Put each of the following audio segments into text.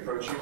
approach you?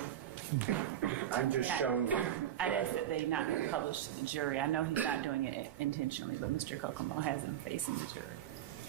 I'm just showing you. I'd ask that they not be published to the jury. I know he's not doing it intentionally, but Mr. Kokomo has him facing the jury.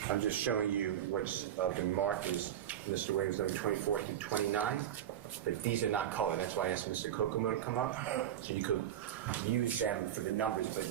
I'm just showing you what's been marked as Mr. Williams number 24 through 29, but these are not colored. That's why I asked Mr. Kokomo to come up, so you could use them for the numbers, but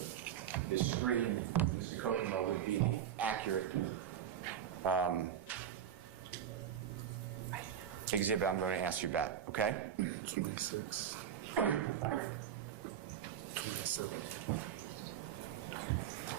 the screen, Mr. Kokomo, would be the accurate exhibit I'm going to ask you about, okay? 26, 27,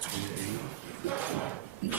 28,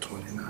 29.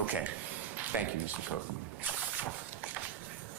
Okay. Thank you, Mr. Kokomo.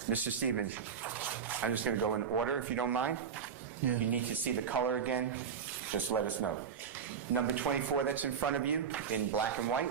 Mr. Stevens, I'm just going to go in order, if you don't mind. Yeah. If you need to see the color again, just let us know. Number 24 that's in front of you in black and white,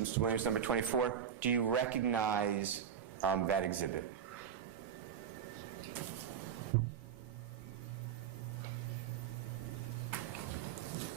Mr. Williams, number 24, do you recognize that exhibit?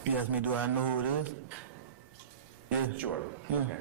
You asked me, do I know who it is? Yeah. Sure. Yeah. Okay.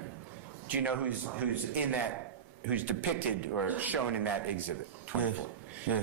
Do you know who's in that, who's depicted or shown in that exhibit? 24. Yeah.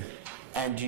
And do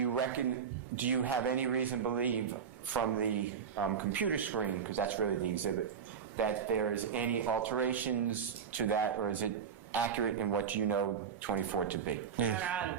you have any reason to believe from the computer screen, because that's really the exhibit, that there's any alterations to that, or is it accurate in what you know 24 to be? Yeah. I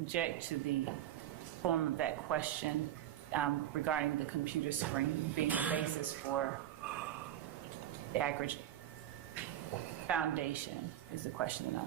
object to the form of that question regarding the computer screen being the basis for the accurate foundation is the question that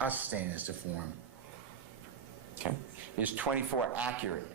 I sustain as the form. Okay. Is 24 accurate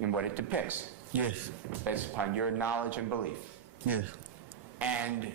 in what it depicts, Yes. based upon your knowledge and belief? Yes. And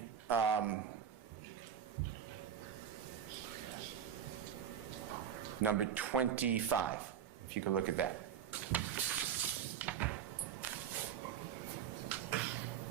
number 25, if you could look at that.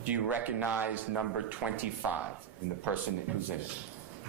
Do you recognize number 25 in the person who's in it?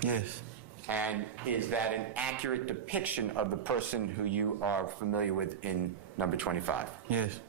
Yes. And is that an accurate depiction of the person who you are familiar with in number 25? Yes.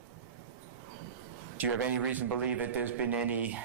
Do you have any reason to believe that there's been any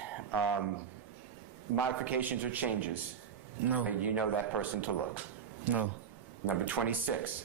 modifications or changes? No. And you know that person to look. No. Number 26.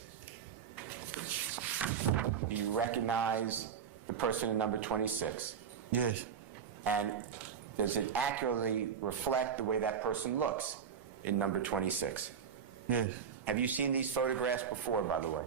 Do you recognize the person in number 26? Yes. And does it accurately reflect the way that person looks in number 26? Yes. Have you seen these photographs before, by the way?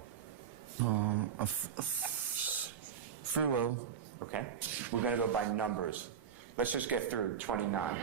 Free will. Okay. We're going to go by numbers. Let's just get through 29.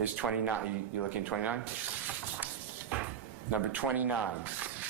Is 29, you looking at 29? Number 29,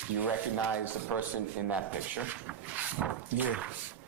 do you recognize the person in that picture? Yeah.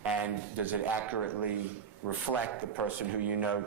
And does it accurately reflect the person who you know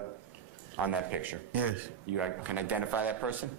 on that picture? Yes. You can identify that person?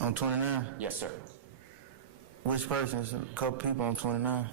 On 29? Yes, sir. Which person? There's a couple people on 29.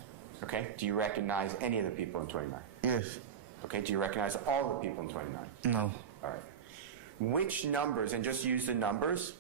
Okay. Do you recognize any of the people in 29? Yes. Okay. Do you recognize all the people in 29? No. All right. Which numbers, and just use the numbers,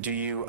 do you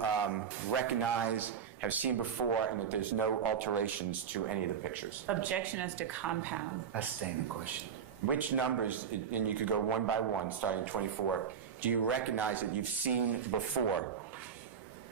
recognize, have seen before, and that there's no alterations to any of the pictures? objection as to compound. I sustain the question. Which numbers, and you could go one by one, starting 24, do you recognize that you've seen before,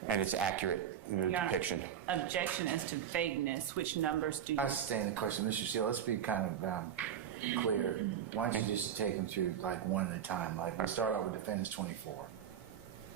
and it's accurate in the Your Honor, depiction? objection as to vagueness. Which numbers do you? I sustain the question. Mr. Steele, let's be kind of clear. Why don't you just take them through like one at a time? Like we start out with defendants 24.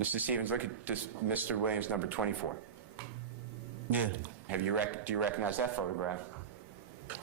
Mr. Stevens, look at this, Mr. Williams, number 24. Yeah. Do you recognize that photograph?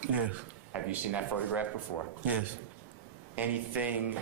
Yes. Have you seen that photograph before? Yes. Anything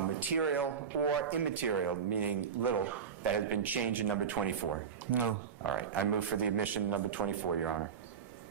material or immaterial, meaning little, that has been changed in number 24? No. All right. I move for the admission of number 24, Your Honor.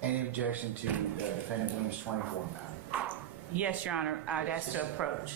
Any objection to defendant Williams 24, madam? Yes, Your Honor. I'd ask to approach.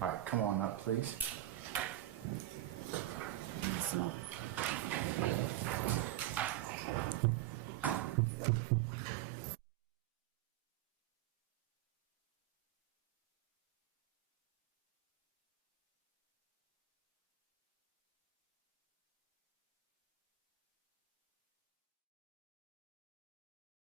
All right, come on up, please. So,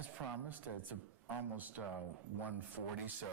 as promised, it's almost 1:40, so,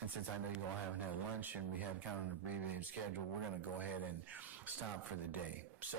and since I know you all haven't had lunch and we have kind of an abbreviated schedule, we're going to go ahead and stop for the day. So,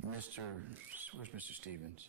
where's Mr. Stevens?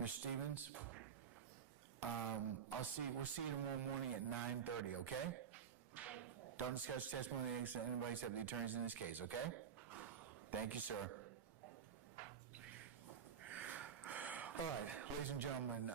Mr. Stevens? We'll see you tomorrow morning at 9:30, okay? Don't discuss testimony against anybody except the attorneys in this case, okay? Thank you, sir. All right, ladies and gentlemen,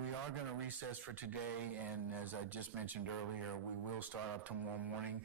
we are going to recess for today, and as I just mentioned earlier, we will start up tomorrow morning.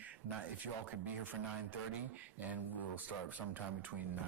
If you all could be here for 9:30, and we'll start sometime between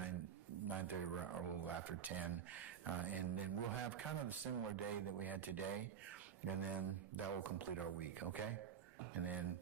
9:30 or a little after 10, and then we'll have kind of a similar day that we had today, and then that will complete our week, okay? And then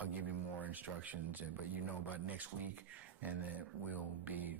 I'll give you more instructions, but you know about next week, and then we'll be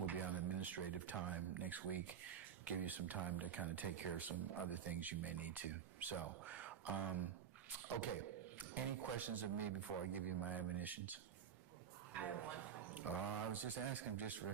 on administrative time next week. Give you some time to kind of take care of some other things you may need to. So, okay. Any questions of me before I give you my admonitions? I have one. I was just asking just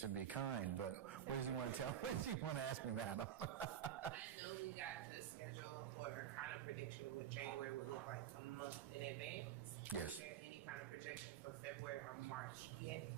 to be kind, but what does he want to tell? What does he want to ask me, madam? I know we got the schedule or kind of prediction of what January would look like a month in advance. Yes. Is there any kind of projection for February or March yet?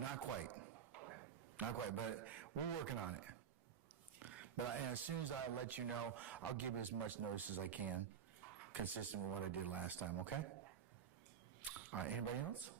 Not quite. Not quite, but we're working on it. But as soon as I let you know, I'll give you as much notice as I can, consistent with what I did last time, okay? All right, anybody else?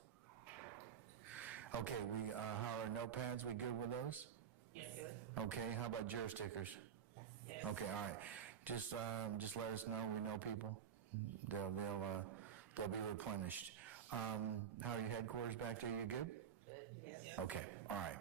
Okay, how are notepads? We good with those? Yes, good. Okay, how about juror stickers? Yes. Okay, all right. Just let us know. We know people. They'll be replenished. How are your headquarters back there? You good? Yes. Okay, all right.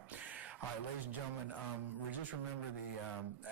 All right, ladies and gentlemen, just remember the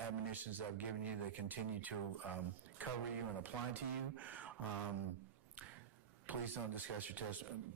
admonitions I've given you. They continue to cover you and apply to you. Please don't discuss your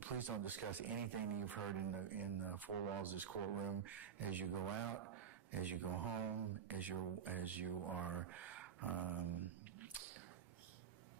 please don't discuss anything that you've heard in the four walls of this courtroom as you go out, as you go home, as you are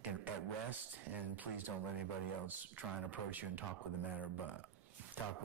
at rest, and please don't let anybody else try and approach you and talk with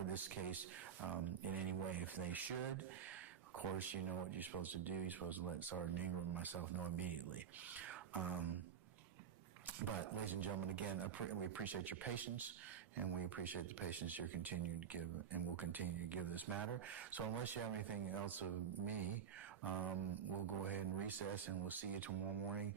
this case in any way. If they should, of course, you know what you're supposed to do. You're supposed to let Sergeant Ingram and myself know immediately. But, ladies and gentlemen, again, we appreciate your patience, and we appreciate the patience you're continuing to give and will continue to give this matter. So unless you have anything else of me, we'll go ahead and recess, and we'll see you tomorrow morning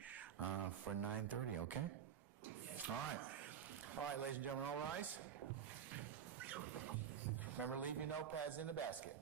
for 9:30, okay? All right. All right, ladies and gentlemen, all rise. Remember, leave your notepads in the basket.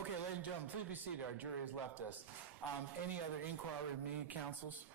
Okay, ladies and gentlemen, please be seated. Our jury has left us. Any other inquiry of me, counsels?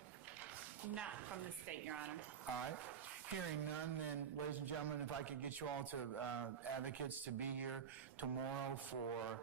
Not from the state, Your Honor. All right. Hearing none, then, ladies and gentlemen, if I could get you all to advocates to be here tomorrow for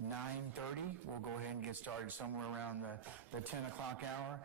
9:30. We'll go ahead and get started somewhere around the 10 o'clock hour.